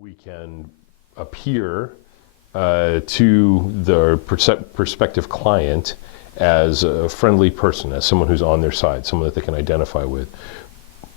We can appear to the prospective client as a friendly person, as someone who's on their side, someone that they can identify with.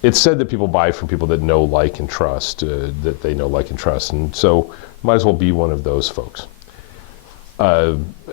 It's said that people buy from people that know, like, and trust, that they know, like, and trust, and so might as well be one of those folks.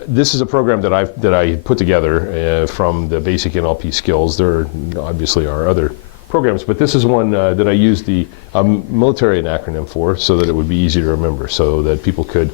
This is a program that I put together from the basic NLP skills. There obviously are other programs, but this is one that I used the military acronym for, so that it would be easy to remember, so that people could,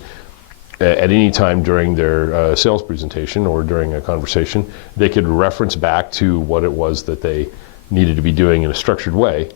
at any time during their sales presentation or during a conversation, they could reference back to what it was that they needed to be doing in a structured way,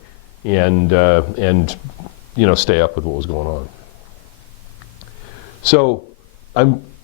and stay up with what was going on. So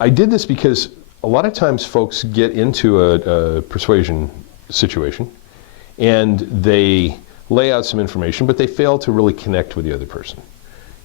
I did this because a lot of times folks get into a persuasion situation and they lay out some information, but they fail to really connect with the other person.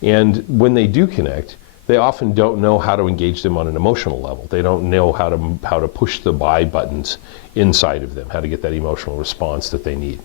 And when they do connect, they often don't know how to engage them on an emotional level. They don't know how to push the buy buttons inside of them, how to get that emotional response that they need.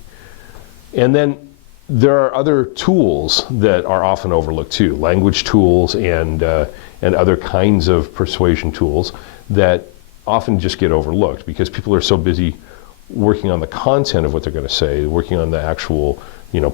And then there are other tools that are often overlooked too, language tools and other kinds of persuasion tools that often just get overlooked because people are so busy working on the content of what they're going to say, working on the actual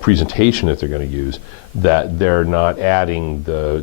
presentation that they're going to use, that they're not adding the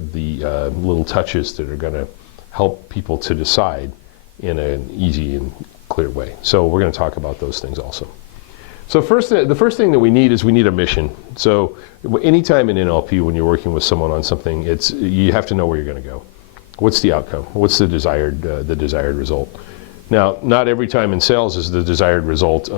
little touches that are going to help people to decide in an easy and clear way. So we're going to talk about those things also. So the first thing that we need is we need a mission. So anytime in NLP when you're working with someone on something, you have to know where you're going to go. What's the outcome? What's the desired result? Now, not every time in sales is the desired result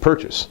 purchase,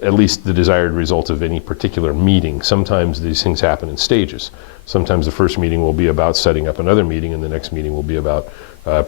at least the desired result of any particular meeting. Sometimes these things happen in stages. Sometimes the first meeting will be about setting up another meeting, and the next meeting will be about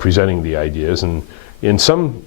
presenting the ideas. And in some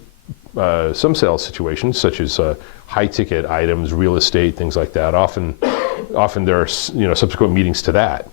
sales situations, such as high-ticket items, real estate, things like that, often there are subsequent meetings to that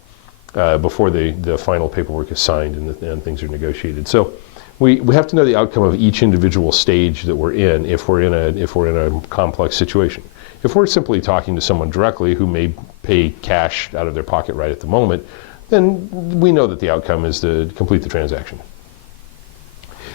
before the final paperwork is signed and things are negotiated. So we have to know the outcome of each individual stage that we're in if we're in a complex situation. If we're simply talking to someone directly who may pay cash out of their pocket right at the moment, then we know that the outcome is to complete the transaction.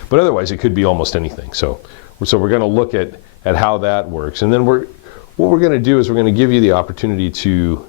But otherwise, it could be almost anything. So we're going to look at how that works, and then what we're going to do is we're going to give you the opportunity to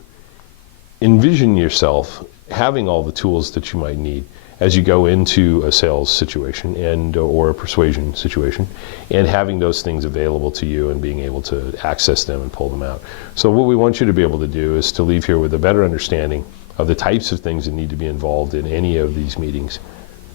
envision yourself having all the tools that you might need as you go into a sales situation or a persuasion situation, and having those things available to you and being able to access them and pull them out. So what we want you to be able to do is to leave here with a better understanding of the types of things that need to be involved in any of these meetings,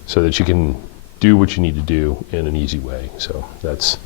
so that you can do what you need to do in an easy way. So that's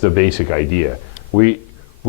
the basic idea. We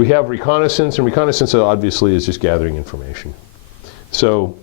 have reconnaissance, and reconnaissance obviously is just gathering information. So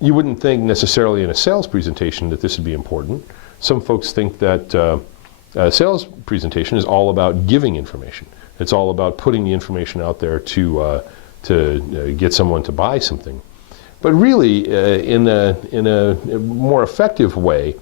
you wouldn't think necessarily in a sales presentation that this would be important. Some folks think that a sales presentation is all about giving information. It's all about putting the information out there to get someone to buy something. But really, in a more effective way,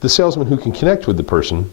the salesman who can connect with the person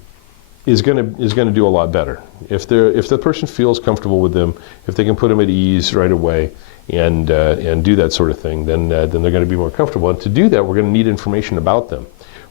is going to do a lot better. If the person feels comfortable with them, if they can put them at ease right away and do that sort of thing, then they're going to be more comfortable. And to do that, we're going to need information about them.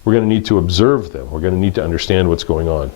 We're going to need to observe them. We're going to need to understand what's going on.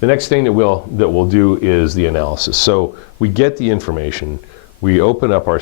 The next thing that we'll do is the analysis. So we get the information. We've opened up our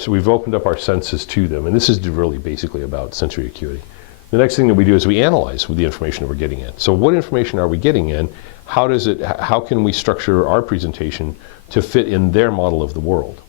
senses to them, and this is really basically about sensory acuity. The next thing that we do is we analyze with the information that we're getting in. So what information are we getting in? How can we structure our presentation to fit in their model of the world?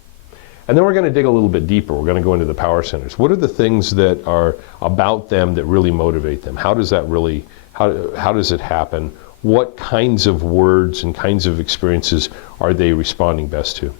And then we're going to dig a little bit deeper. We're going to go into the power centers. What are the things that are about them that really motivate them? How does it happen? What kinds of words and kinds of experiences are they responding best to?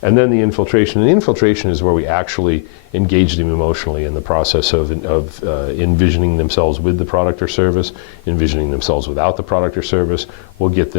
And then the infiltration. And the infiltration is where we actually engage them emotionally in the process of envisioning themselves with the product or service, envisioning themselves without the product or service. We'll take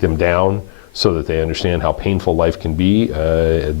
them down so that they understand how painful life can be,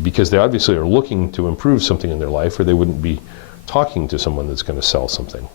because they obviously are looking to improve something in their life, or they wouldn't be talking to someone that's going to sell something.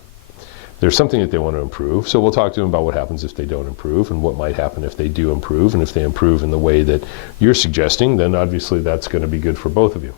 There's something that they want to improve, so we'll talk to them about what happens if they don't improve and what might happen if they do improve, and if they improve in the way that you're suggesting, then obviously that's going to be good for both of you.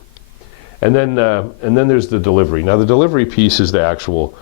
And then there's the delivery. Now the delivery piece is all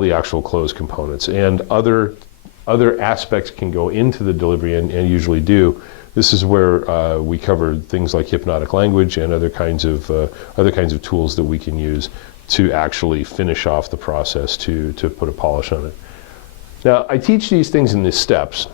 the actual close components, and other aspects can go into the delivery and usually do. This is where we cover things like hypnotic language and other kinds of tools that we can use to actually finish off the process, to put a polish on it. Now I teach these things in these steps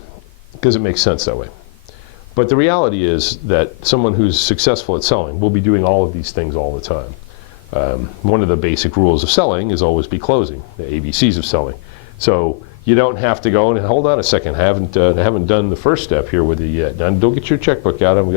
because it makes sense that way. But the reality is that someone who's successful at selling will be doing all of these things all the time. One of the basic rules of selling is always be closing, the ABCs of selling. So you don't have to go and hold on a second. I haven't done the first step here with you yet. Now, don't get your checkbook out. I'm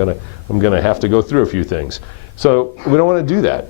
gonna have to go through a few things. So we don't want to do that.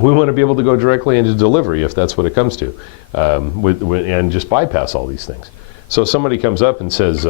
We want to be able to go directly into delivery if that's what it comes to, and just bypass all these things. So somebody comes up and says,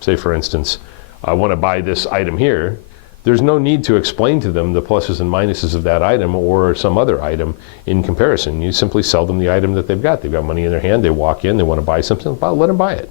say for instance, I want to buy this item here. There's no need to explain to them the pluses and minuses of that item or some other item in comparison. You simply sell them the item that they've got. They've got money in their hand, they walk in, they want to buy something, well, let them buy it.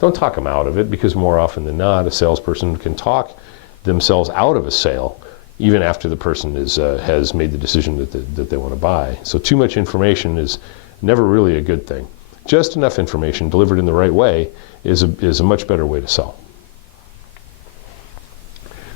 Don't talk them out of it, because more often than not, a salesperson can talk themselves out of a sale even after the person has made the decision that they want to buy. So too much information is never really a good thing. Just enough information delivered in the right way is a much better way to sell.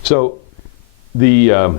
So the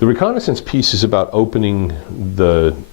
reconnaissance piece is about opening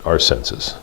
our senses.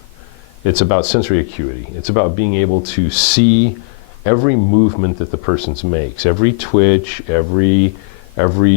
It's about sensory acuity. It's about being able to see every movement that the person makes, every twitch, every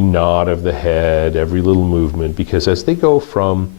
nod of the head, every little movement, because as they go from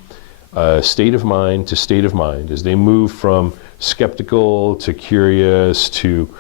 state of mind to state of mind, as they move from skeptical to curious to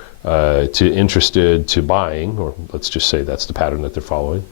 interested to buying, or let's just say that's the pattern that they're following,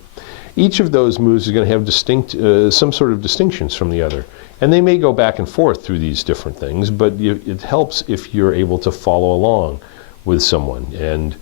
each of those moves is going to have some sort of distinctions from the other. And they may go back and forth through these different things, but it helps if you're able to follow along with someone. And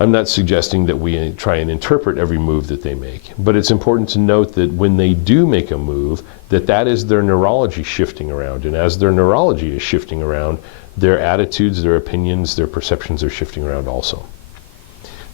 I'm not suggesting that we try and interpret every move that they make, but it's important to note that when they do make a move, that is their neurology shifting around. And as their neurology is shifting around, their attitudes, their opinions, their perceptions are shifting around also.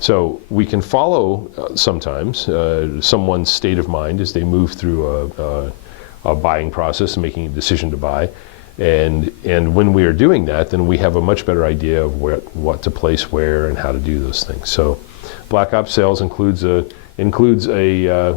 So we can follow sometimes someone's state of mind as they move through a buying process, making a decision to buy. And when we are doing that, then we have a much better idea of what to place where and how to do those things. So BlackOpsSales includes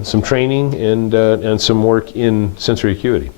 some training and some work in sensory acuity.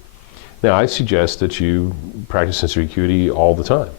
Now, I suggest that you practice sensory acuity all the time.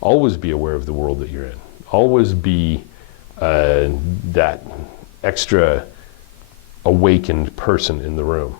Always be aware of the world that you're in. Always be that extra awakened person in the room.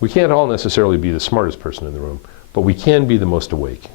We can't all necessarily be the smartest person in the room, but we can be the most awake.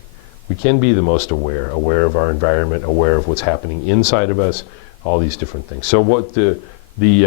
We can be the most aware of our environment, aware of what's happening inside of us, all these different things. So what in the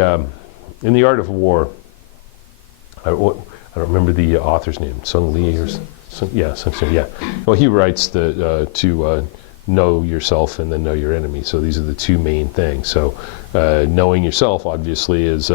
Art of War, I don't remember the author's name, Sun Li or Sun, yeah. Well, he writes to know yourself and then know your enemy. So these are the two main things. So knowing yourself obviously is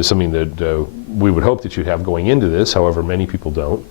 something that we would hope that you'd have going into this. However, many people don't.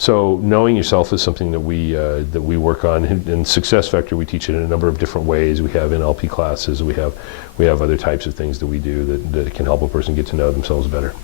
So knowing yourself is something that we work on. In Success Factor, we teach it in a number of different ways. We have NLP classes. We have other types of things that we do that can help a person get to know themselves better.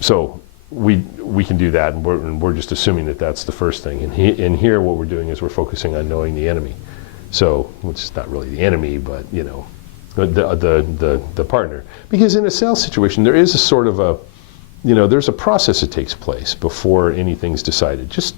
So we can do that, and we're just assuming that that's the first thing. And here, what we're doing is we're focusing on knowing the enemy. So, which is not really the enemy, but the partner. Because in a sales situation, there is a sort of there's a process that takes place before anything's decided. Just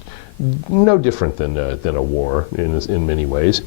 no different than a war in many ways.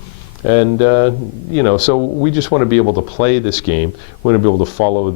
And so we just want to be able to play this game. We want to be able to follow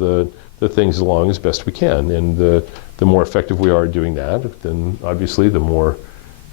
the things along as best we can. And the more effective we are doing that, then obviously the more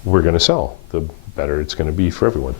we're going to sell, the better it's going to be for everyone.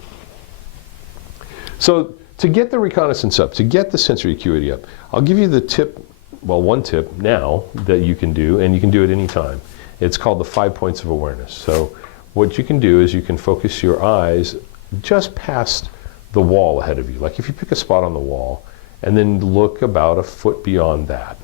So to get the reconnaissance up, to get the sensory acuity up, I'll give you the tip. Well, one tip now that you can do, and you can do it anytime. It's called the 5 points of awareness. So what you can do is you can focus your eyes just past the wall ahead of you. Like if you pick a spot on the wall and then look about a foot beyond that.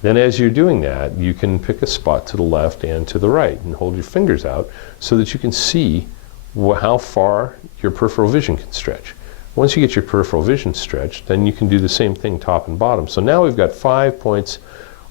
Then as you're doing that, you can pick a spot to the left and to the right and hold your fingers out so that you can see how far your peripheral vision can stretch. Once you get your peripheral vision stretched, then you can do the same thing top and bottom. So now we've got 5 points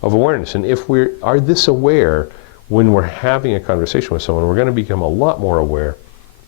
of awareness. And if we are this aware when we're having a conversation with someone, we're going to become a lot more aware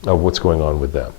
of what's going on with them.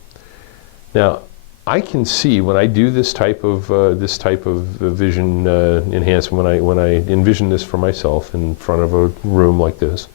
Now, I can see when I do this type of vision enhancement, when I envision this for myself in front of a room like this,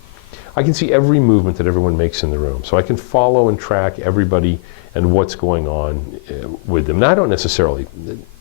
I can see every movement that everyone makes in the room. So I can follow and track everybody and what's going on with them. Now, I don't necessarily,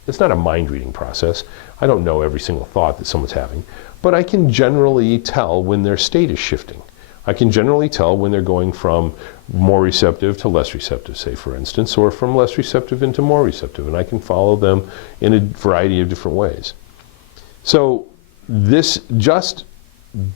it's not a mind reading process. I don't know every single thought that someone's having, but I can generally tell when their state is shifting. I can generally tell when they're going from more receptive to less receptive, say for instance, or from less receptive into more receptive, and I can follow them in a variety of different ways. So this just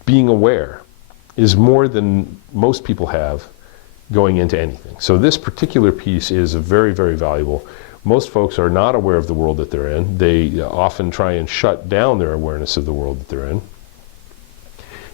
being aware is more than most people have going into anything. So this particular piece is very, very valuable. Most folks are not aware of the world that they're in. They often try and shut down their awareness of the world that they're in.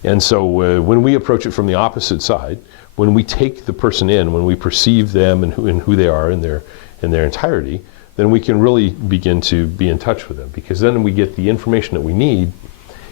And so when we approach it from the opposite side, when we take the person in, when we perceive them and who they are in their entirety, then we can really begin to be in touch with them, because then we get the information that we need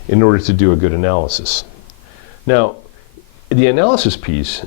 in order to do a good analysis. Now, the analysis piece,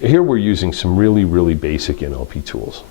here we're using some really, really basic NLP tools.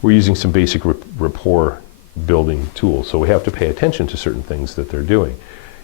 We're using some basic rapport building tools, so we have to pay attention to certain things that they're doing.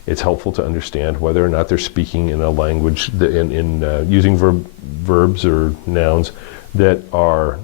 It's helpful to understand whether or not they're speaking in a language, using verbs or nouns that are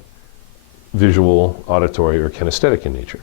visual, auditory, or kinesthetic in nature.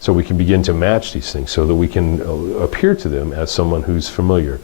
So we can begin to match these things so that we can appear to them as someone who's familiar.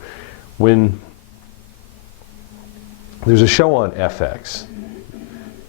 When there's a show on FX,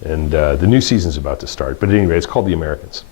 and the new season's about to start, but anyway, it's called The Americans.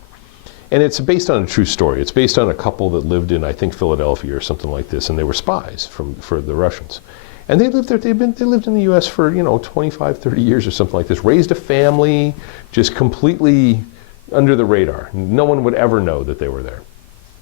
And it's based on a true story. It's based on a couple that lived in, I think, Philadelphia or something like this, and they were spies for the Russians. And they lived there. They lived in the U.S. for 25, 30 years or something like this. Raised a family, just completely under the radar. No one would ever know that they were there.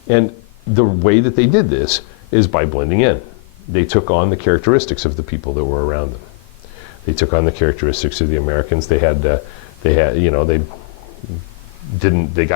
And the way that they did this is by blending in. They took on the characteristics of the people that were around them. They took on the characteristics of the Americans. They got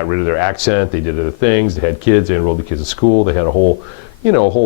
rid of their accent, they did other things, they had kids, they enrolled the kids in school, they had a whole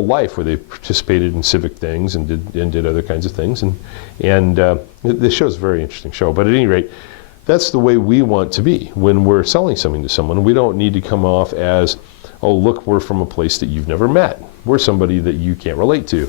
life where they participated in civic things and did other kinds of things. And this show's a very interesting show. But at any rate, that's the way we want to be. When we're selling something to someone, we don't need to come off as, oh, look, we're from a place that you've never met. We're somebody that you can't relate to.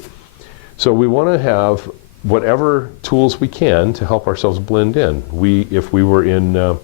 So we want to have whatever tools we can to help ourselves blend in. If we were in a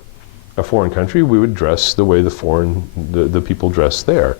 foreign country, we would dress the way the people dress there.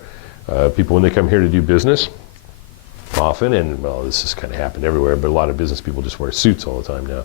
People, when they come here to do business, often, and well, this has kind of happened everywhere, but a lot of business people just wear suits all the time now.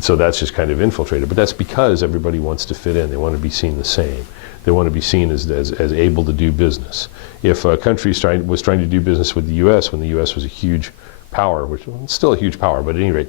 So that's just kind of infiltrated. But that's because everybody wants to fit in. They want to be seen the same. They want to be seen as able to do business. If a country was trying to do business with the U.S. when the U.S. was a huge power, which is still a huge power, but at any rate,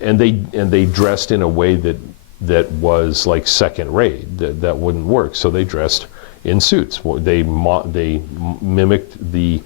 and they dressed in a way that was like second rate, that wouldn't work. So they dressed in suits. They mimicked the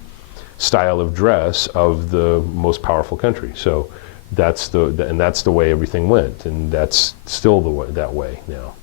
style of dress of the most powerful country. So that's the way everything went, and that's still that way now.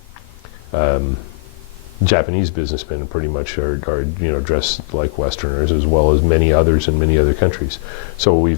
Japanese businessmen pretty much are dressed like Westerners, as well as many others in many other countries. So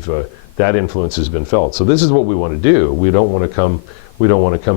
that influence has been felt. So this is what we want to do. We don't want to come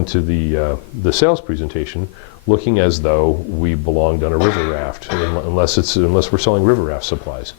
to the sales presentation looking as though we belonged on a river raft, unless we're selling river raft supplies.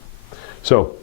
So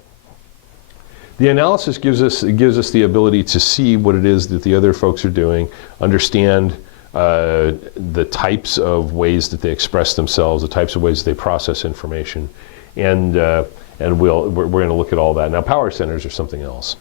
the analysis gives us the ability to see what it is that the other folks are doing, understand the types of ways that they express themselves, the types of ways that they process information, and we're going to look at all that. Now, power centers are something else.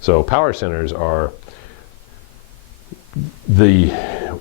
So power centers are the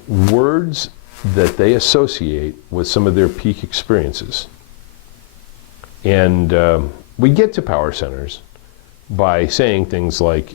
words that they associate with some of their peak experiences. And we get to power centers by saying things like,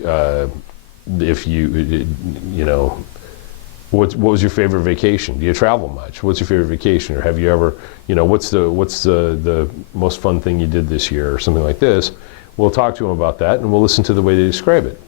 what was your favorite vacation? Do you travel much? What's your favorite vacation? Or have you ever, what's the most fun thing you did this year, or something like this? We'll talk to them about that, and we'll listen to the way they describe it.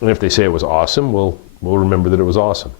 And if they say it was awesome, we'll remember that it was awesome.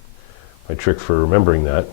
My trick for remembering that,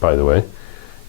by the way,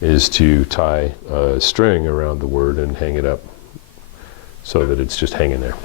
is to tie a string around the word and hang it up so that it's just hanging there.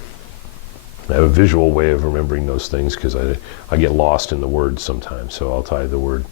I have a visual way of remembering those things because I get lost in the words sometimes. So I'll tie the word,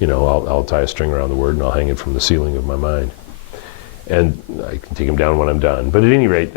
I'll tie a string around the word and I'll hang it from the ceiling of my mind. And I can take them down when I'm done. But at any rate,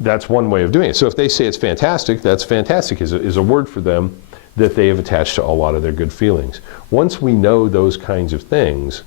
that's one way of doing it. So if they say it's fantastic, that's fantastic is a word for them that they have attached to a lot of their good feelings. Once we know those kinds of things,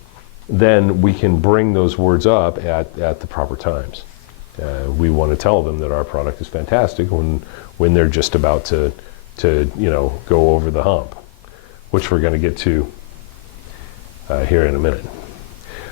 then we can bring those words up at the proper times. We want to tell them that our product is fantastic when they're just about to go over the hump, which we're going to get to here in a minute.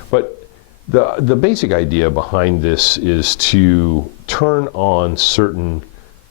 But the basic idea behind this is to turn on certain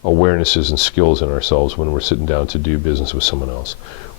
awarenesses and skills in ourselves when we're sitting down to do business with someone else.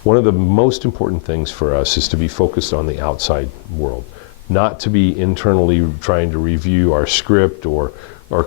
One of the most important things for us is to be focused on the outside world, not to be internally trying to review our script or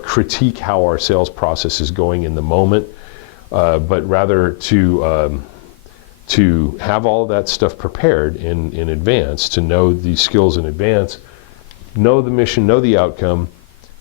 critique how our sales process is going in the moment, but rather to have all of that stuff prepared in advance, to know these skills in advance, know the mission, know the outcome,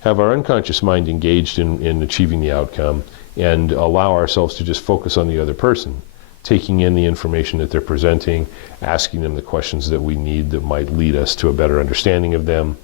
have our unconscious mind engaged in achieving the outcome, and allow ourselves to just focus on the other person, taking in the information that they're presenting, asking them the questions that we need that might lead us to a better understanding of them,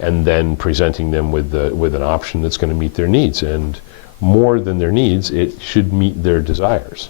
and then presenting them with an option that's going to meet their needs. And more than their needs, it should meet their desires.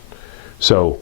So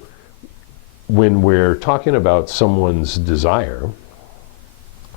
when we're talking about someone's desire,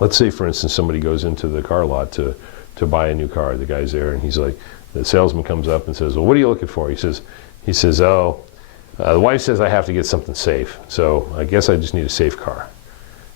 let's say, for instance, somebody goes into the car lot to buy a new car. The guy's there, and he's like, the salesman comes up and says, well, what are you looking for? He says, the wife says I have to get something safe, so I guess I just need a safe car.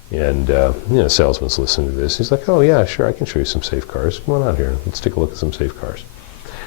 And the salesman's listening to this. He's like, oh yeah, sure, I can show you some safe cars. Come on out here, let's take a look at some safe cars.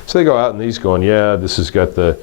So they go out, and he's going, yeah, this has got the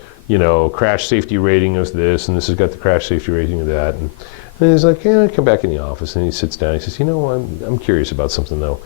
crash safety rating of this, and this has got the crash safety rating of that. And he's like, yeah, come back in the office, and he sits down. He says, I'm curious about something though.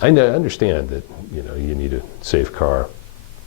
I understand that you need a safe car,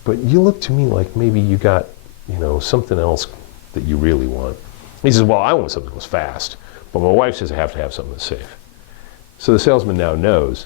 but you look to me like maybe you got something else that you really want. He says, well, I want something that's fast, but my wife says I have to have something that's safe. So the salesman now knows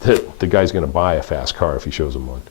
that the guy's going to buy a fast car if he shows him one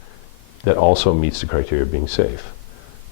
that also meets the criteria of being safe.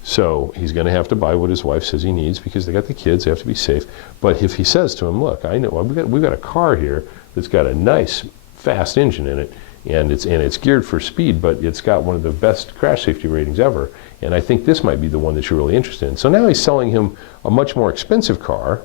So he's going to have to buy what his wife says he needs because they got the kids, they have to be safe. But if he says to him, look, I know we've got a car here that's got a nice fast engine in it, and it's geared for speed, but it's got one of the best crash safety ratings ever, and I think this might be the one that you're really interested in. So now he's selling him a much more expensive car,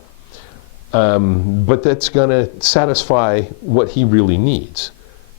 but that's going to satisfy what he really needs.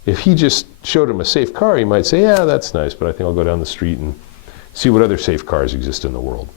If he just showed him a safe car, he might say, yeah, that's nice, but I think I'll go down the street and see what other safe cars exist in the world.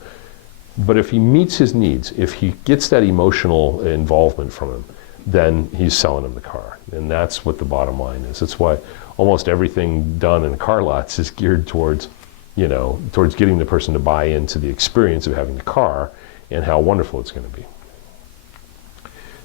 But if he meets his needs, if he gets that emotional involvement from him, then he's selling him the car. And that's what the bottom line is. That's why almost everything done in car lots is geared towards getting the person to buy into the experience of having the car and how wonderful it's going to be.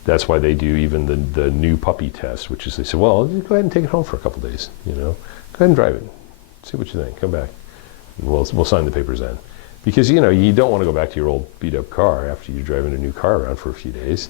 That's why they do even the new puppy test, which is they say, well, go ahead and take it home for a couple days. Go ahead and drive it. See what you think. Come back. And we'll sign the papers then. Because, you don't want to go back to your old beat up car after you're driving a new car around for a few days.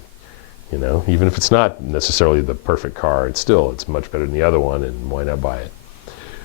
Even if it's not necessarily the perfect car, it's much better than the other one, and why not buy it?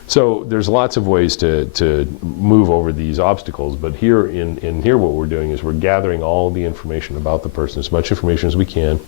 So there's lots of ways to move over these obstacles, but here what we're doing is we're gathering all the information about the person, as much information as we can,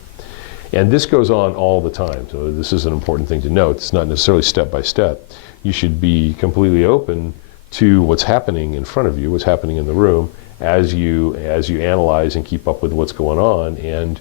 and this goes on all the time. So this is an important thing to note. It's not necessarily step by step. You should be completely open to what's happening in front of you, what's happening in the room, as you analyze and keep up with what's going on, and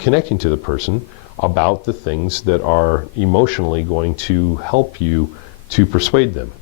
connecting to the person about the things that are emotionally going to help you to persuade them.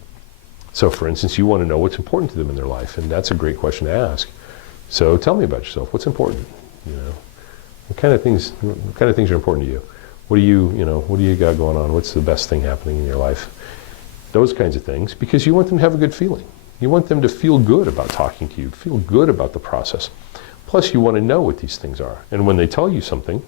So for instance, you want to know what's important to them in their life, and that's a great question to ask. So tell me about yourself. What's important? What kind of things are important to you? What do you got going on? What's the best thing happening in your life? Those kinds of things, because you want them to have a good feeling. You want them to feel good about talking to you, feel good about the process. Plus, you want to know what these things are. And when they tell you something,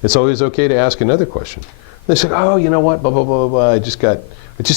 it's always okay to ask another question. They say, oh, you know what, blah, blah, blah, blah, I just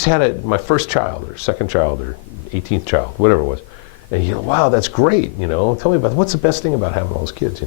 had my first child, or second child, or 18th child, whatever it was. And wow, that's great, tell me about what's the best thing about having all those kids,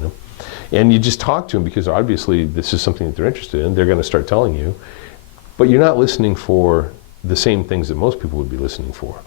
And you just talk to them because obviously this is something that they're interested in. They're going to start telling you, but you're not listening for the same things that most people would be listening for.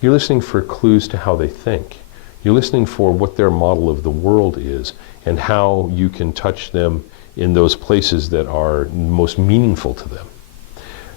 You're listening for clues to how they think. You're listening for what their model of the world is and how you can touch them in those places that are most meaningful to them.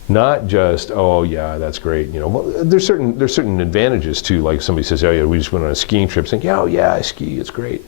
Not just, oh yeah, that's great. You know, well, there's certain advantages to, like somebody says, oh yeah, we just went on a skiing trip, saying, yeah, oh yeah, I ski, it's great.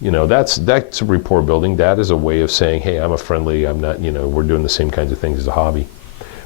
You know, that's a rapport building. That is a way of saying, hey, I'm a friendly, I'm not, you know, we're doing the same kinds of things as a hobby.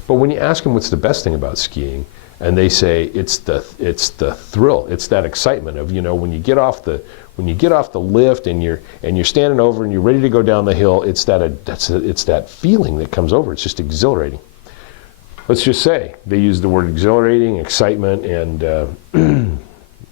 But when you ask them what's the best thing about skiing, and they say it's the thrill, it's that excitement of, you know, when you get off the lift and you're standing over and you're ready to go down the hill, it's that feeling that comes over. It's just exhilarating. Let's just say they use the word exhilarating, excitement, and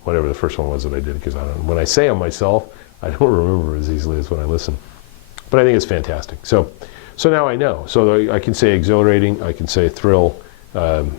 whatever the first one was that I did, because when I say them myself, I don't remember as easily as when I listen. But I think it's fantastic. So now I know. So I can say exhilarating, I can say thrill, and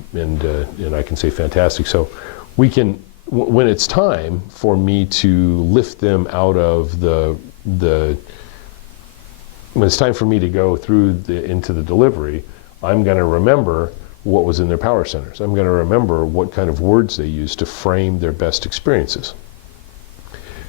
I can say fantastic. So we can, when it's time for me to lift them out of when it's time for me to go through into the delivery, I'm going to remember what was in their power centers. I'm going to remember what kind of words they use to frame their best experiences.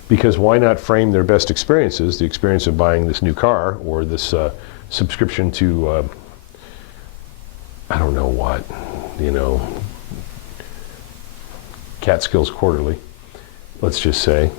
Because why not frame their best experiences, the experience of buying this new car or this subscription to, I don't know what, you know, Catskills Quarterly, let's just say.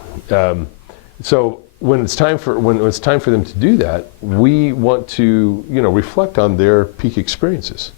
So when it's time for them to do that, we want to, you know, reflect on their peak experiences,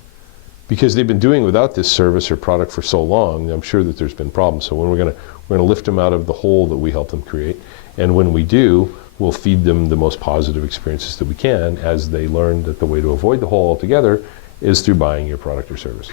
because they've been doing without this service or product for so long. I'm sure that there's been problems. So when we're going to lift them out of the hole that we help them create, and when we do, we'll feed them the most positive experiences that we can, as they learn that the way to avoid the hole altogether is through buying your product or service.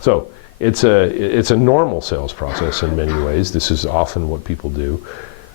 So it's a normal sales process in many ways. This is often what people do.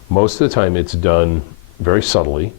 Most of the time, it's done very subtly.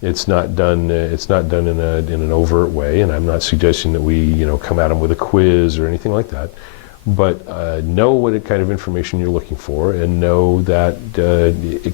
It's not done in an overt way, and I'm not suggesting that we, you know, come at them with a quiz or anything like that. But know what kind of information you're looking for, and know that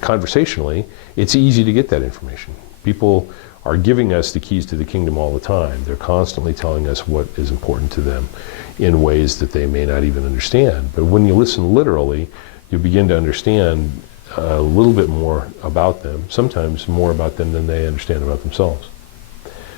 conversationally, it's easy to get that information. People are giving us the keys to the kingdom all the time. They're constantly telling us what is important to them in ways that they may not even understand. But when you listen literally, you begin to understand a little bit more about them, sometimes more about them than they understand about themselves.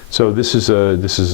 So this is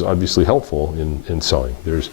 obviously helpful in selling. There's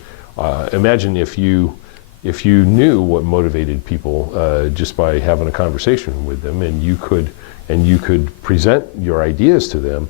imagine if you knew what motivated people just by having a conversation with them, and you could present your ideas to them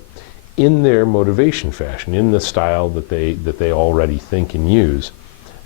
in their motivation fashion, in the style that they already think and use,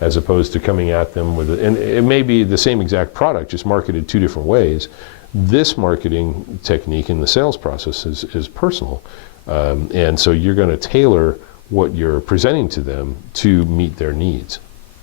as opposed to coming at them with and it may be the same exact product, just marketed two different ways. This marketing technique in the sales process is personal, and so you're going to tailor what you're presenting to them to meet their needs.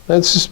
That's just,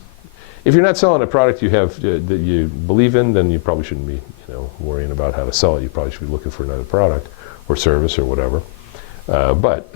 if you're not selling a product you have that you believe in, then you probably shouldn't be, you know, worrying about how to sell it. You probably should be looking for another product or service or whatever. But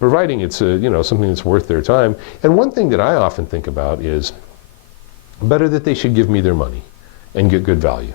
providing it's you know, something that's worth their time. And one thing that I often think about is better that they should give me their money and get good value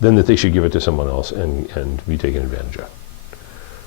than that they should give it to someone else and be taken advantage of.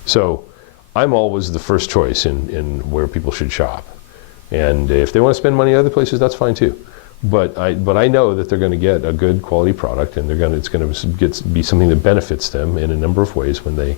So I'm always the first choice in where people should shop. And if they want to spend money other places, that's fine too. But I know that they're going to get a good quality product, and it's going to be something that benefits them in a number of ways when they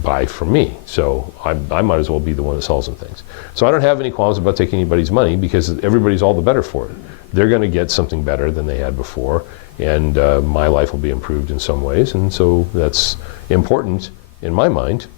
buy from me. So I might as well be the one that sells them things. So I don't have any qualms about taking anybody's money, because everybody's all the better for it. They're going to get something better than they had before, and my life will be improved in some ways. And so that's important in my mind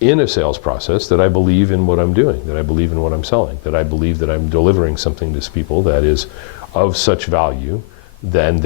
in a sales process, that I believe in what I'm doing, that I believe in what I'm selling, that I believe that I'm delivering something to people that is of such value. Then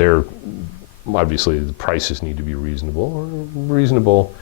obviously the prices need to be reasonable, or reasonable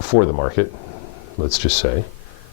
for the market, let's just say,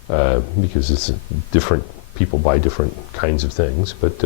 because it's different, people buy different kinds of things. But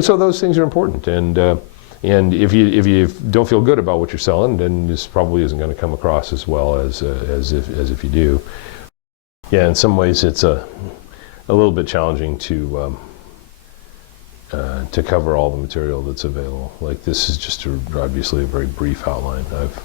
so those things are important, and if you don't feel good about what you're selling, then this probably isn't going to come across as well as if you do. Yeah, in some ways it's a little bit challenging to cover all the material that's available. Like, this is just obviously a very brief outline. I've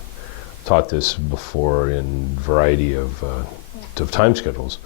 taught this before in a variety of time schedules.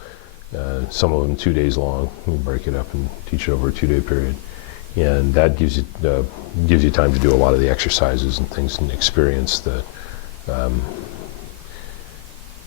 Some of them 2 days long. We break it up and teach it over a 2-day period, and that gives you time to do a lot of the exercises and things and experience the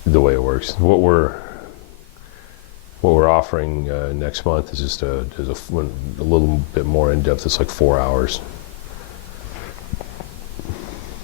way it works. What we're offering next month is just a little bit more in depth. It's like 4 hours.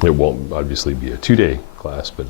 It won't obviously be a 2-day class, but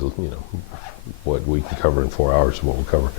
what we can cover in 4 hours is what we'll cover.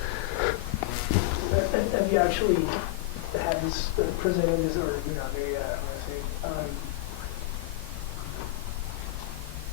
Have you actually had this presented as, or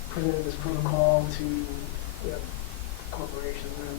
presented this protocol to corporations or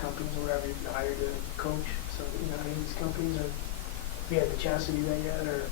companies or whatever? You've hired a coach, so any of these companies, or have you had the chance to do that yet? Or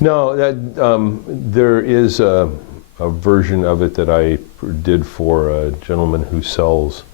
no, there is a version of it that I did for a gentleman who sells.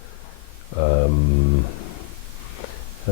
How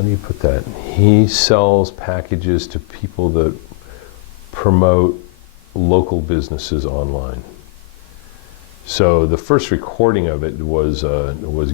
do you put that? He sells packages to people that promote local businesses online. So the first recording of it was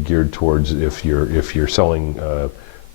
geared towards if you're selling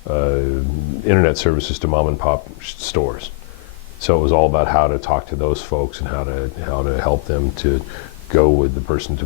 internet services to mom and pop stores. So it was all about how to talk to those folks and how to help them to go with the person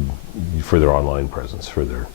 for their online presence, for their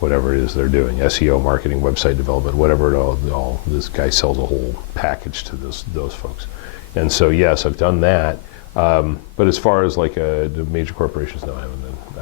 whatever it is they're doing, SEO, marketing, website development, whatever it all. This guy sells a whole package to those folks. And so yes, I've done that. But as far as like the major corporations, no, I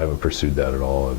haven't pursued that at all.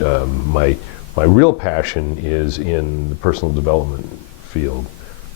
My real passion is in the personal development field.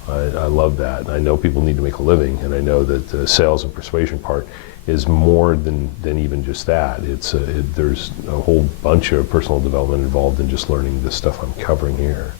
I love that. I know people need to make a living, and I know that the sales and persuasion part is more than even just that. There's a whole bunch of personal development involved in just learning the stuff I'm covering here.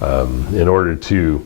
In order to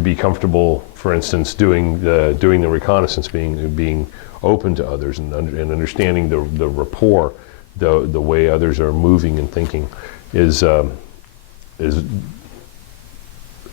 be comfortable, for instance, doing the reconnaissance, being open to others and understanding the rapport, the way others are moving and thinking, is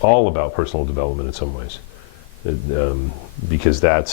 all about personal development in some ways, because a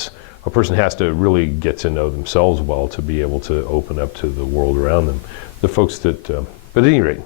person has to really get to know themselves well to be able to open up to the world around them. The folks that, but at any rate,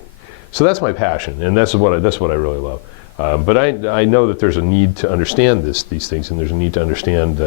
so that's my passion, and that's what I really love. But I know that there's a need to understand these things, and there's a need to understand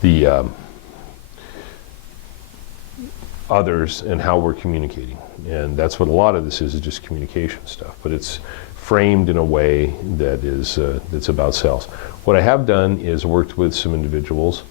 the others and how we're communicating, and that's what a lot of this is just communication stuff. But it's framed in a way that is that's about sales. What I have done is worked with some individuals.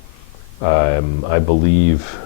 I believe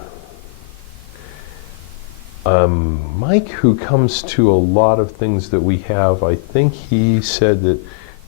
Mike, who comes to a lot of things that we have, I think he said that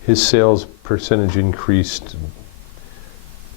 his sales percentage increased,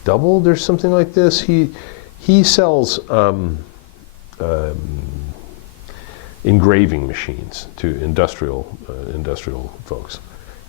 doubled or something like this. He sells engraving machines to industrial folks,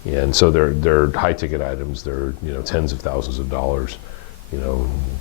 and so they're high ticket items. They're tens of thousands of dollars,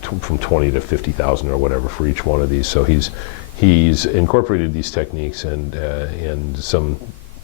from 20 to 50,000 or whatever for each one of these. So he's incorporated these techniques and some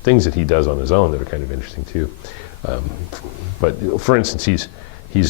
things that he does on his own that are kind of interesting too. But for instance, he's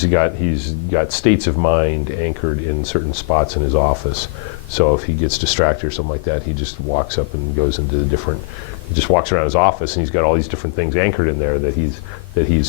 got states of mind anchored in certain spots in his office. So if he gets distracted or something like that, he just walks up and goes into he just walks around his office, and he's got all these different things anchored in there that he's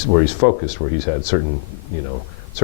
where he's focused, where he's had certain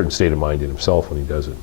state of mind in himself when he does it.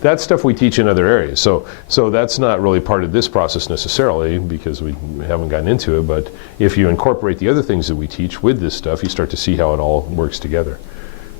That's stuff we teach in other areas. So that's not really part of this process necessarily, because we haven't gotten into it, but if you incorporate the other things that we teach with this stuff, you start to see how it all works together.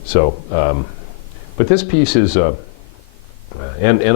So, but this piece is, and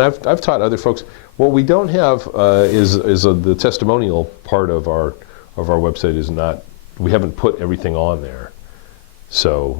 I've taught other folks. What we don't have is the testimonial part of our website is not. We haven't put everything on there, so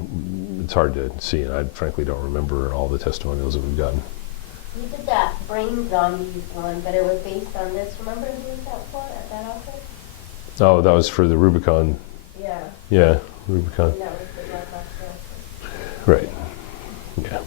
it's hard to see. And I frankly don't remember all the testimonials that we've gotten. You did that Brain Zombies one, but it was based on this. Remember who was that for at that office? Oh, that was for the Rubicon. Yeah. Yeah, Rubicon. And that was the BlackOpsSales. Right. Yeah.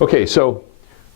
Okay, so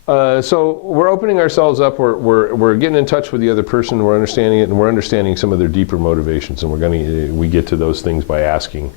we're opening ourselves up. We're getting in touch with the other person. We're understanding it, and we're understanding some of their deeper motivations. And we get to those things by asking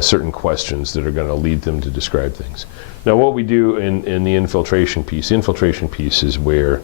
certain questions that are going to lead them to describe things. Now, what we do in the infiltration piece is where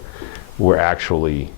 we're actually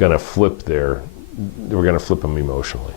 going to flip we're going to flip them emotionally.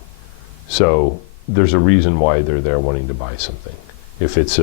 So there's a reason why they're there wanting to buy something. If it's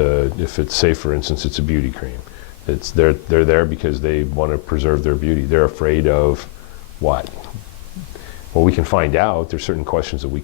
say for instance it's a beauty cream, they're there because they want to preserve their beauty. They're afraid of what? Well, we can find out. There's certain questions that we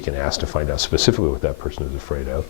can ask to find out specifically what that person is afraid of.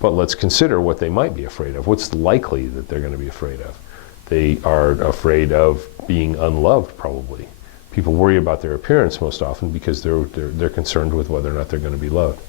But let's consider what they might be afraid of. What's likely that they're going to be afraid of? They are afraid of being unloved, probably. People worry about their appearance most often because they're concerned with whether or not they're going to be loved.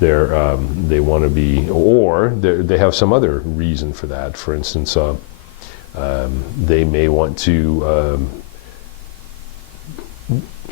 They want to be, or they have some other reason for that. For instance, they may want to.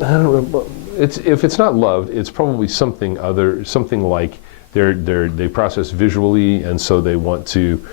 I don't know. If it's not loved, it's probably something other, something like they process visually, and so they want to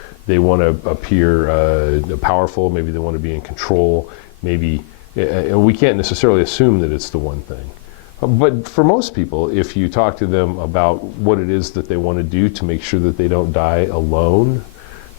appear powerful. Maybe they want to be in control. Maybe we can't necessarily assume that it's the one thing. But for most people, if you talk to them about what it is that they want to do to make sure that they don't die alone,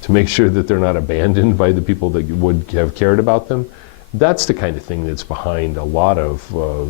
to make sure that they're not abandoned by the people that would have cared about them, that's the kind of thing that's behind a lot of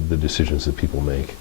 the decisions that people make.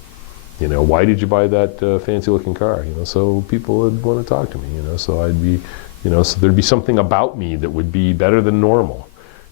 You know, why did you buy that fancy-looking car? You know, so people would want to talk to me. You know, so I'd be, you know, so there'd be something about me that would be better than normal.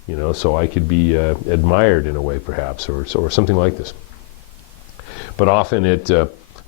You know, so I could be admired in a way, perhaps, or something like this. But often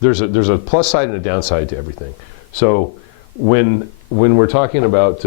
there's a plus side and a downside to everything. So when we're talking about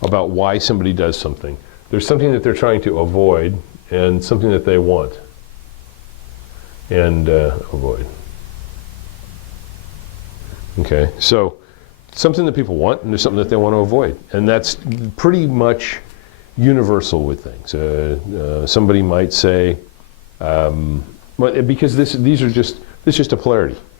why somebody does something, there's something that they're trying to avoid and something that they want and avoid. Okay, so something that people want and there's something that they want to avoid, and that's pretty much universal with things. Somebody might say, because this is just a polarity.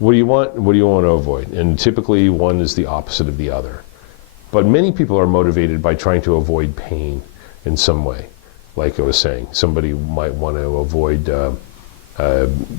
What do you want? What do you want to avoid? And typically one is the opposite of the other. But many people are motivated by trying to avoid pain in some way. Like I was saying, somebody might want to avoid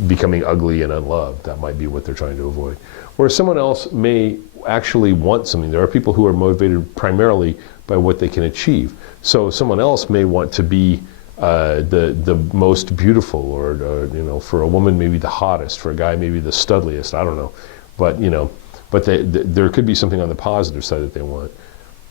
becoming ugly and unloved. That might be what they're trying to avoid. Or someone else may actually want something. There are people who are motivated primarily by what they can achieve. So someone else may want to be the most beautiful, or you know, for a woman maybe the hottest, for a guy maybe the studliest. I don't know, but you know, but there could be something on the positive side that they want.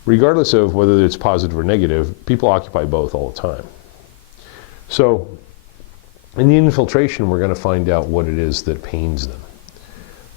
Regardless of whether it's positive or negative, people occupy both all the time. So in the infiltration, we're going to find out what it is that pains them,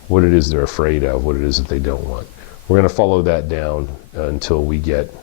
what it is they're afraid of, what it is that they don't want. We're going to follow that down until we get,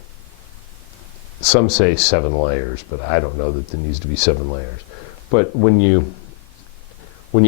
some say 7 layers, but I don't know that there needs to be 7 layers. But when you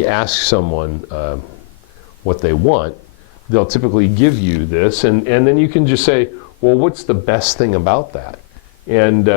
ask someone what they want, they'll typically give you this, and then you can just say, well, what's the best thing about that? And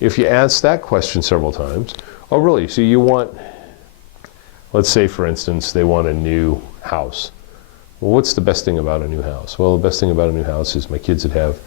if you ask that question several times, oh really, so you want, let's say for instance, they want a new house. Well, what's the best thing about a new house? Well, the best thing about a new house is my kids would have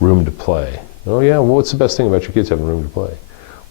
room to play. Oh yeah, well, what's the best thing about your kids having room to play?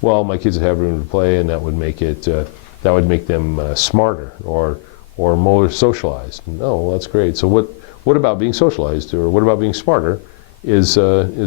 Well, my kids would have room to play, and that would make it, that would make them smarter or more socialized. No, well, that's great. So what about being socialized, or what about being smarter is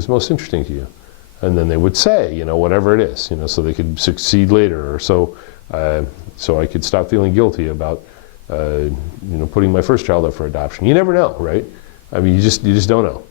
most interesting to you? And then they would say, you know, whatever it is, you know, so they could succeed later, or so I could stop feeling guilty about you know, putting my first child up for adoption. You never know, right? I mean, you just don't know.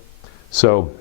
So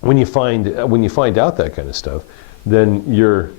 when you find out that kind of stuff, then you're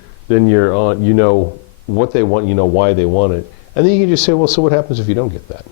on, you know what they want, you know why they want it, and then you can just say, well, so what happens if you don't get that?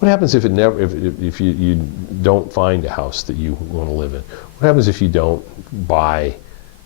What happens if if you don't find a house that you want to live in? What happens if you don't buy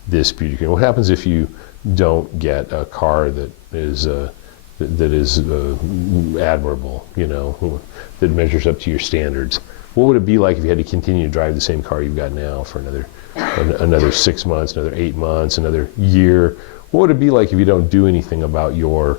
this beauty cream? What happens if you don't get a car that is admirable, you know, that measures up to your standards? What would it be like if you had to continue to drive the same car you've got now for another 6 months, another 8 months, another year? What would it be like if you don't do anything about your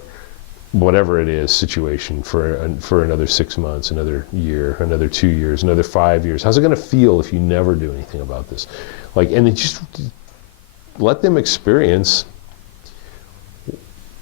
whatever it is situation for another 6 months, another year, another 2 years, another 5 years? How's it going to feel if you never do anything about this? Like, and just let them experience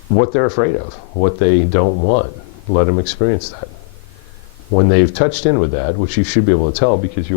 what they're afraid of, what they don't want. Let them experience that. When they've touched in with that, which you should be able to tell because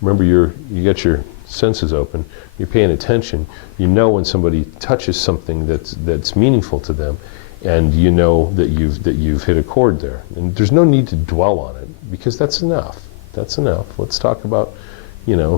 remember you got your senses open, you're paying attention, you know when somebody touches something that's meaningful to them, and you know that you've hit a chord there. And there's no need to dwell on it, because that's enough. That's enough. Let's talk about,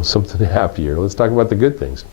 something happier. Let's talk about the good things.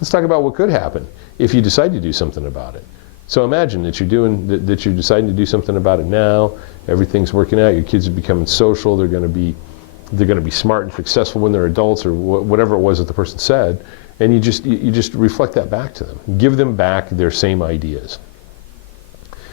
Let's talk about what could happen if you decide to do something about it. So imagine that you're deciding to do something about it now. Everything's working out. Your kids are becoming social. They're going to be smart and successful when they're adults, or whatever it was that the person said. And you just reflect that back to them. Give them back their same ideas,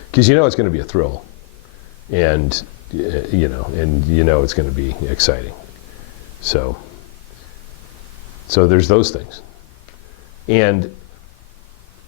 because it's going to be a thrill, and it's going to be exciting. So there's those things, and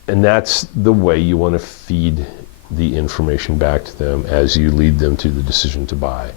that's the way you want to feed the information back to them as you lead them to the decision to buy.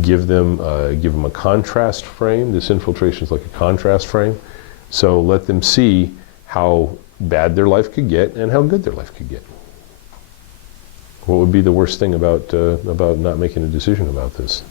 Give them a contrast frame. This infiltration is like a contrast frame. So let them see how bad their life could get and how good their life could get. What would be the worst thing about not making a decision about this?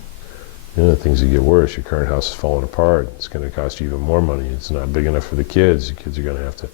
Things that get worse. Your current house is falling apart. It's going to cost you even more money. It's not big enough for the kids. The kids are going to have to,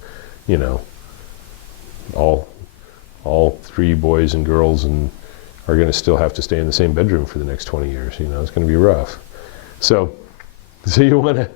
all 3 boys and girls are going to still have to stay in the same bedroom for the next 20 years. It's going to be rough. So you want to,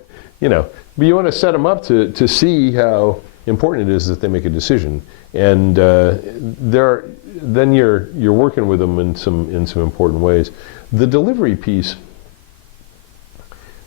but you want to set them up to see how important it is that they make a decision, and then you're working with them in some important ways. The delivery piece.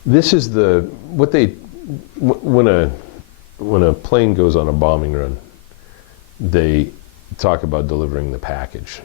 This is when a plane goes on a bombing run, they talk about delivering the package.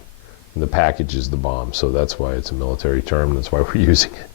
And the package is the bomb, so that's why it's a military term. That's why we're using it.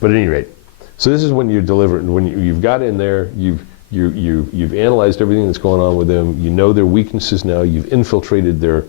But at any rate, so this is when you're delivering. When you've got in there, you've analyzed everything that's going on with them. You know their weaknesses now. You've infiltrated their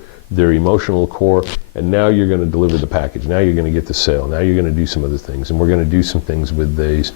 emotional core, and now you're going to deliver the package. Now you're going to get the sale. Now you're going to do some other things, and we're going to do some things with these.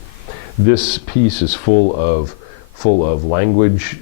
This piece is full of language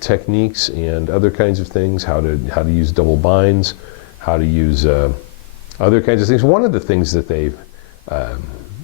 techniques and other kinds of things. How to use double binds, how to use other kinds of things. One of the things that they've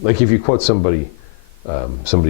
like if you quote somebody a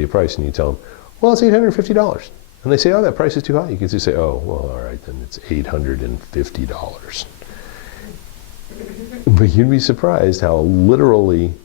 price and you tell them, well, it's $850. And they say, oh, that price is too high. You can just say, oh, well, all right, then it's $850. But you'd be surprised how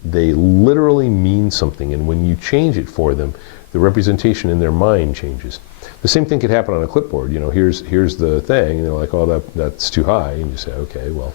they literally mean something. And when you change it for them, the representation in their mind changes. The same thing could happen on a clipboard. Here's the thing. And they're like, oh, that's too high. And you say, okay, well,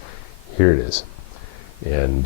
here it is. And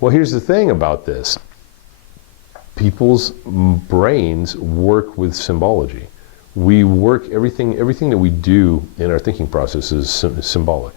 well, here's the thing about this. People's brains work with symbology. We work everything that we do in our thinking process is symbolic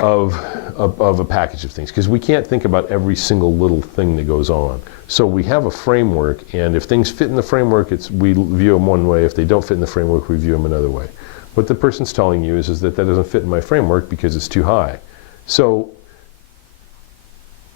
of a package of things, because we can't think about every single little thing that goes on. So we have a framework, and if things fit in the framework, we view them one way. If they don't fit in the framework, we view them another way. What the person's telling you is that doesn't fit in my framework because it's too high. So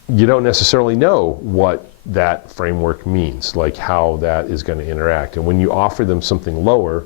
you don't necessarily know what that framework means, like how that is going to interact. And when you offer them something lower,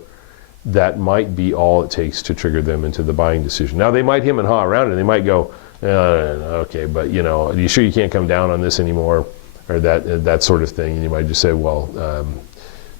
that might be all it takes to trigger them into the buying decision. Now, they might hem and haw around it, and they might go, okay, but are you sure you can't come down on this anymore, or that sort of thing. And you might just say, well,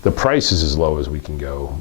the price is as low as we can go,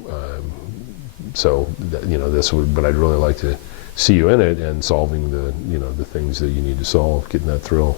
this would, but I'd really like to see you in it and solving the things that you need to solve, getting that thrill.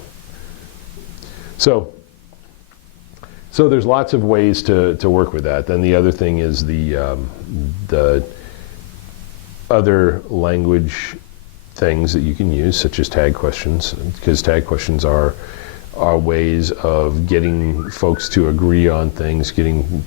So there's lots of ways to work with that. Then the other thing is the other language things that you can use, such as tag questions, because tag questions are ways of getting folks to agree on things. That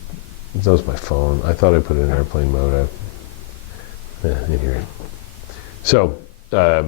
was my phone. I thought I put it in airplane mode. In here. So a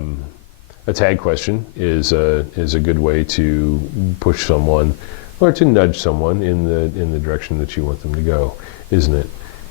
tag question is a good way to push someone or to nudge someone in the direction that you want them to go, isn't it?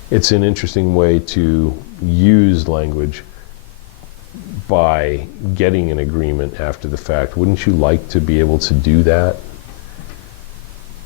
It's an interesting way to use language by getting an agreement after the fact. Wouldn't you like to be able to do that?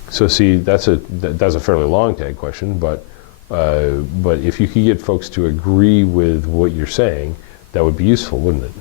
So see, that's a fairly long tag question, but if you could get folks to agree with what you're saying, that would be useful, wouldn't it?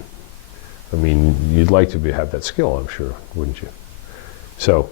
I mean, you'd like to have that skill, I'm sure, wouldn't you? So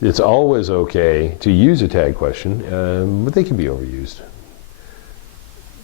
It's always okay to use a tag question, but they can be overused.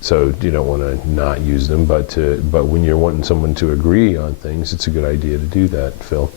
So you don't want to not use them, but when you're wanting someone to agree on things, it's a good idea to do that, Phil.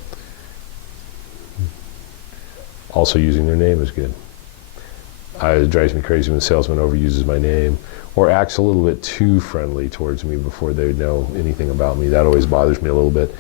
Also, using their name is good. It drives me crazy when a salesman overuses my name or acts a little bit too friendly towards me before they know anything about me. That always bothers me a little bit.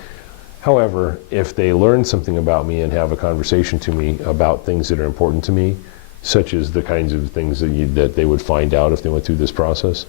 However, if they learn something about me and have a conversation to me about things that are important to me, such as the kinds of things that they would find out if they went through this process,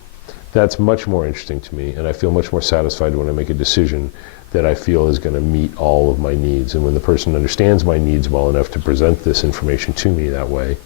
that's much more interesting to me, and I feel much more satisfied when I make a decision that I feel is going to meet all of my needs. And when the person understands my needs well enough to present this information to me that way,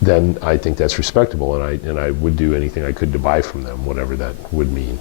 then I think that's respectable, and I would do anything I could to buy from them, whatever that would mean,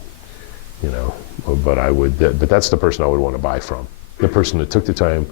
you know. But that's the person I would want to buy from, the person that took the time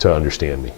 to understand me.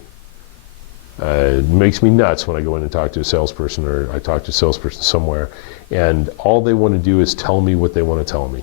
It makes me nuts when I go in and talk to a salesperson, or I talk to a salesperson somewhere, and all they want to do is tell me what they want to tell me.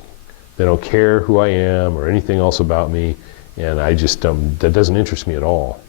They don't care who I am or anything else about me, and I just that doesn't interest me at all.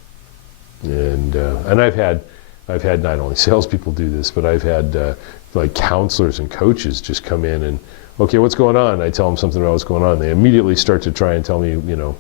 And I've had not only salespeople do this, but I've had like counselors and coaches just come in and, okay, what's going on? I tell them something about what's going on. They immediately start to try and tell me, you know,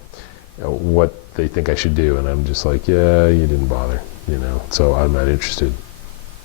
what they think I should do, and I'm just like, yeah, you didn't bother, you know. So I'm not interested,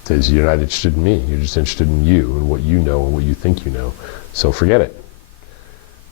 because you're not interested in me. You're just interested in you and what you know and what you think you know. So forget it.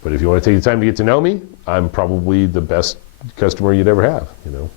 But if you want to take the time to get to know me, I'm probably the best customer you'd ever have, you know.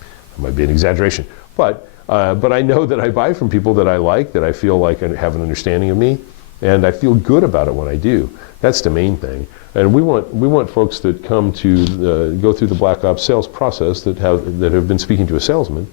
It might be an exaggeration, but I know that I buy from people that I like, that I feel like have an understanding of me, and I feel good about it when I do. That's the main thing. And we want folks that come to go through the BlackOpsSales process that have been speaking to a salesman.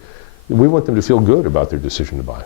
We want them to feel good about their decision to buy.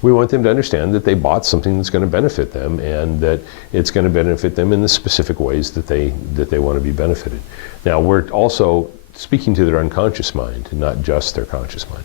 We want them to understand that they bought something that's going to benefit them, and that it's going to benefit them in the specific ways that they want to be benefited. Now, we're also speaking to their unconscious mind, and not just their conscious mind.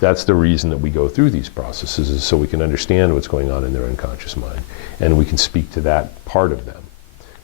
That's the reason that we go through these processes, is so we can understand what's going on in their unconscious mind, and we can speak to that part of them.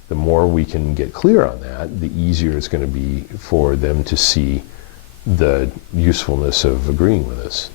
The more we can get clear on that, the easier it's going to be for them to see the usefulness of agreeing with us,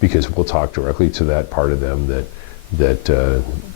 because we'll talk directly to that part of them that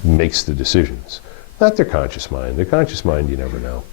makes the decisions, not their conscious mind. Their conscious mind, you never know.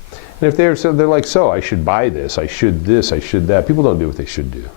And if they're like, so I should buy this, I should that. People don't do what they should do.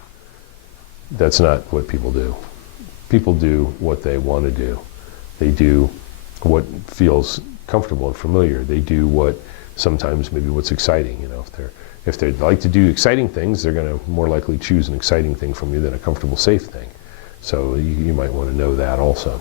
That's not what people do. People do what they want to do. They do what feels comfortable and familiar. They do what sometimes maybe what's exciting. You know, if they like to do exciting things, they're going to more likely choose an exciting thing from you than a comfortable, safe thing. So you might want to know that also.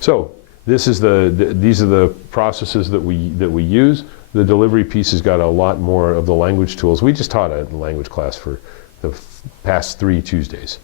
So these are the processes that we use. The delivery piece has got a lot more of the language tools. We just taught a language class for the past 3 Tuesdays,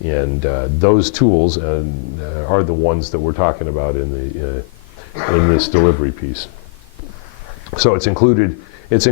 and those tools are the ones that we're talking about in this delivery piece. So it's included as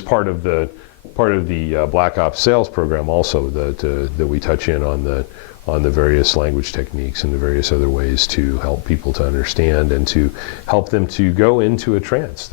part of the BlackOpsSales program also, that we touch in on the various language techniques and the various other ways to help people to understand and to help them to go into a trance.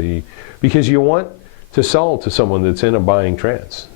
Because you want to sell to someone that's in a buying trance.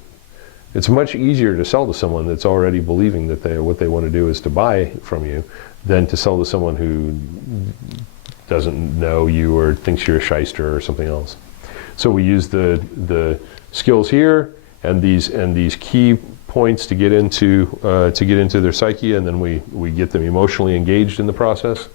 It's much easier to sell to someone that's already believing that what they want to do is to buy from you, than to sell to someone who doesn't know you or thinks you're a shyster or something else. So we use the skills here and these key points to get into their psyche, and then we get them emotionally engaged in the process,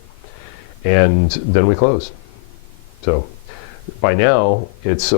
and then we close. So by now there's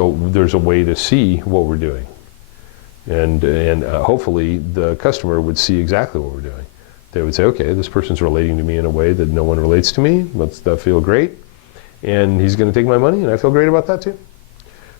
a way to see what we're doing, and hopefully the customer would see exactly what we're doing. They would say, okay, this person's relating to me in a way that no one relates to me. That feel great, and he's going to take my money, and I feel great about that too.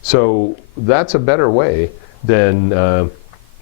So that's a better way than oh,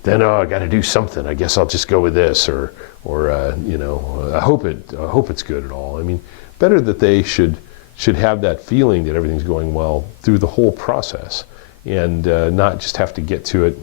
I got to do something. I guess I'll just go with this, or you know, I hope it's good at all. I mean, better that they should have that feeling that everything's going well through the whole process, and not just have to get to it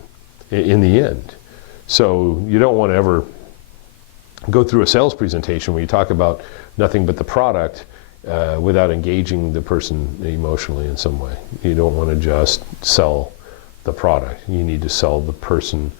in the end. So you don't want to ever go through a sales presentation where you talk about nothing but the product without engaging the person emotionally in some way. You don't want to just sell the product. You need to sell the person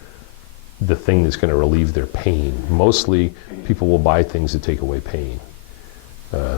the thing that's going to relieve their pain. Mostly, people will buy things that take away pain,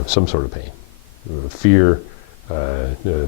some sort of pain, fear,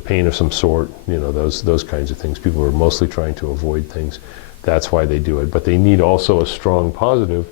pain of some sort. Those kinds of things. People are mostly trying to avoid things. That's why they do it. But they need also a strong positive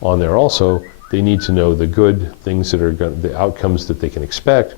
on there. Also, they need to know the good things that are the outcomes that they can expect,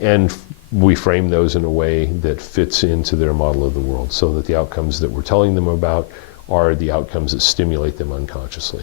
and we frame those in a way that fits into their model of the world, so that the outcomes that we're telling them about are the outcomes that stimulate them unconsciously.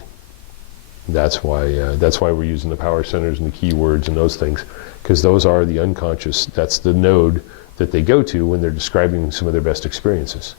That's why we're using the power centers and the keywords and those things, because those are the unconscious. That's the node that they go to when they're describing some of their best experiences.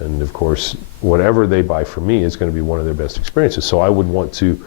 And of course, whatever they buy from me is going to be one of their best experiences. So I would want to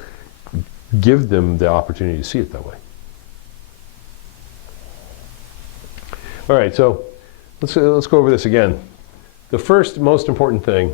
give them the opportunity to see it that way. All right, so let's go over this again. The first most important thing,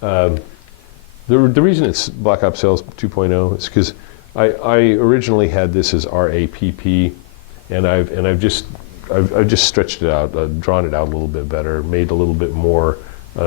the reason it's BlackOpsSales 2.0 is because I originally had this as RAPP, and I've just stretched it out, drawn it out a little bit better, made a little bit more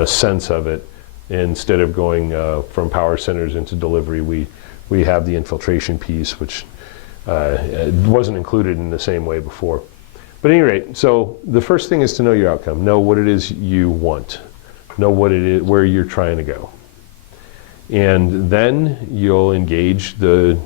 sense of it. Instead of going from power centers into delivery, we have the infiltration piece, which wasn't included in the same way before. But at any rate, so the first thing is to know your outcome. Know what it is you want. Know what it is, where you're trying to go. And then you'll engage the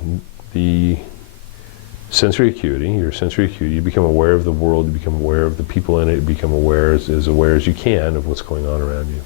sensory acuity, your sensory acuity. You become aware of the world, you become aware of the people in it, you become aware as aware as you can of what's going on around you.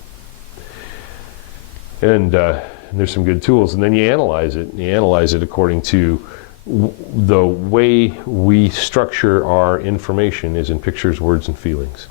And there's some good tools. And then you analyze it. You analyze it according to the way we structure our information is in pictures, words, and feelings.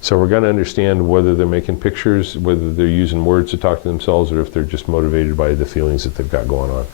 So we're going to understand whether they're making pictures, whether they're using words to talk to themselves, or if they're just motivated by the feelings that they've got going on.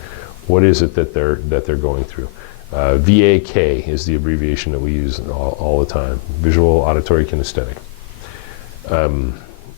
What is it that they're going through? VAK is the abbreviation that we use all the time: visual, auditory, kinesthetic.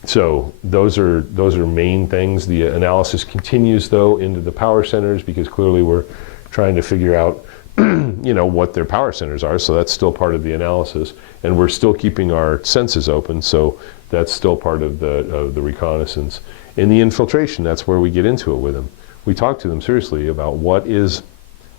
So those are main things. The analysis continues though into the power centers, because clearly we're trying to figure out what their power centers are, so that's still part of the analysis, and we're still keeping our senses open, so that's still part of the reconnaissance. In the infiltration, that's where we get into it with them. We talk to them seriously about what is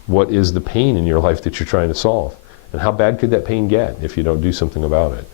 the pain in your life that you're trying to solve, and how bad could that pain get if you don't do something about it.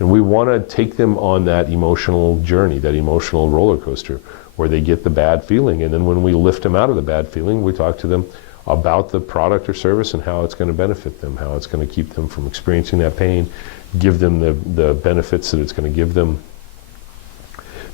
And we want to take them on that emotional journey, that emotional roller coaster, where they get the bad feeling, and then when we lift them out of the bad feeling, we talk to them about the product or service and how it's going to benefit them, how it's going to keep them from experiencing that pain, give them the benefits that it's going to give them.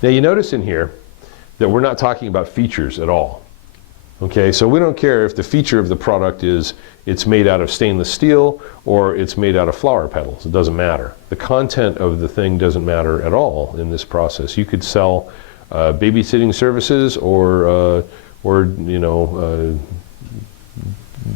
Now you notice in here that we're not talking about features at all. Okay, so we don't care if the feature of the product is it's made out of stainless steel or it's made out of flower petals. It doesn't matter. The content of the thing doesn't matter at all in this process. You could sell babysitting services or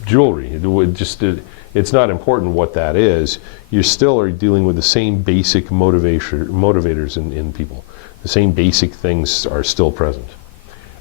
jewelry. It's not important what that is. You still are dealing with the same basic motivators in people. The same basic things are still present,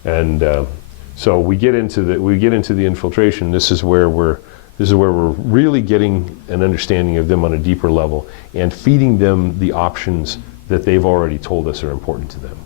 and so we get into the infiltration. This is where we're really getting an understanding of them on a deeper level and feeding them the options that they've already told us are important to them.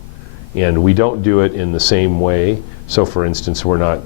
And we don't do it in the same way. So, for instance, we're not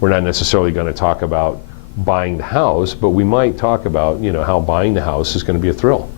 necessarily going to talk about buying the house, but we might talk about how buying the house is going to be a thrill.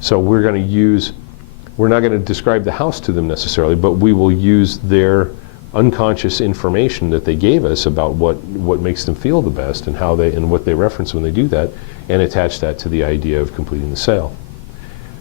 So we're not going to describe the house to them necessarily, but we will use their unconscious information that they gave us about what makes them feel the best and what they reference when they do that, and attach that to the idea of completing the sale.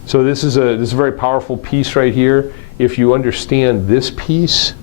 So this is a very powerful piece right here. If you understand this piece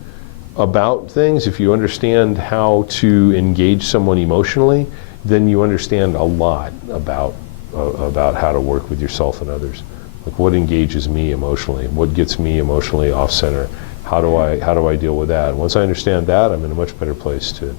about things, if you understand how to engage someone emotionally, then you understand a lot about how to work with yourself and others. Like, what engages me emotionally? What gets me emotionally off center? How do I deal with that? Once I understand that, I'm in a much better place to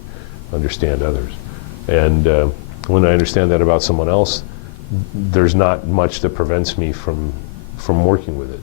understand others. And when I understand that about someone else, there's not much that prevents me from working with it.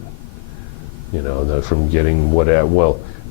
From getting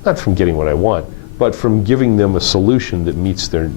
not from getting what I want, but from giving them a solution that meets their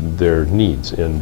needs. And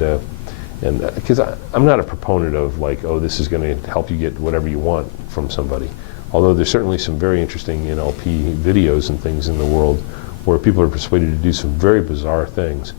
because I'm not a proponent of like, oh, this is going to help you get whatever you want from somebody. Although there's certainly some very interesting NLP videos and things in the world where people are persuaded to do some very bizarre things,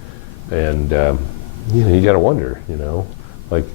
and you got to wonder, like,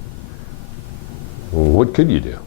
well, what could you do?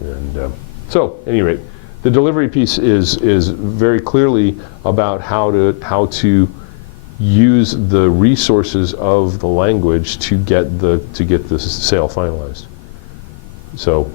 And so, at any rate, the delivery piece is very clearly about how to use the resources of the language to get the sale finalized. So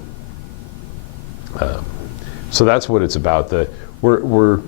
that's what it's about. We're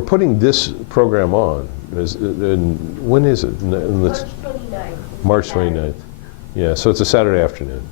putting this program on. When is it? March 29th. March 29th. Yeah, so it's a Saturday afternoon,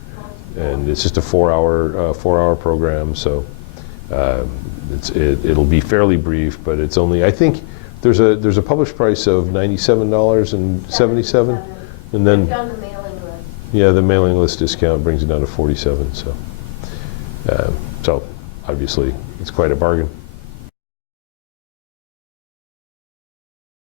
and it's just a 4-hour program. So it'll be fairly brief, but it's only, I think there's a published price of $97.77, and then It's on the mailing list. yeah, the mailing list discount brings it down to $47. So obviously it's quite a bargain.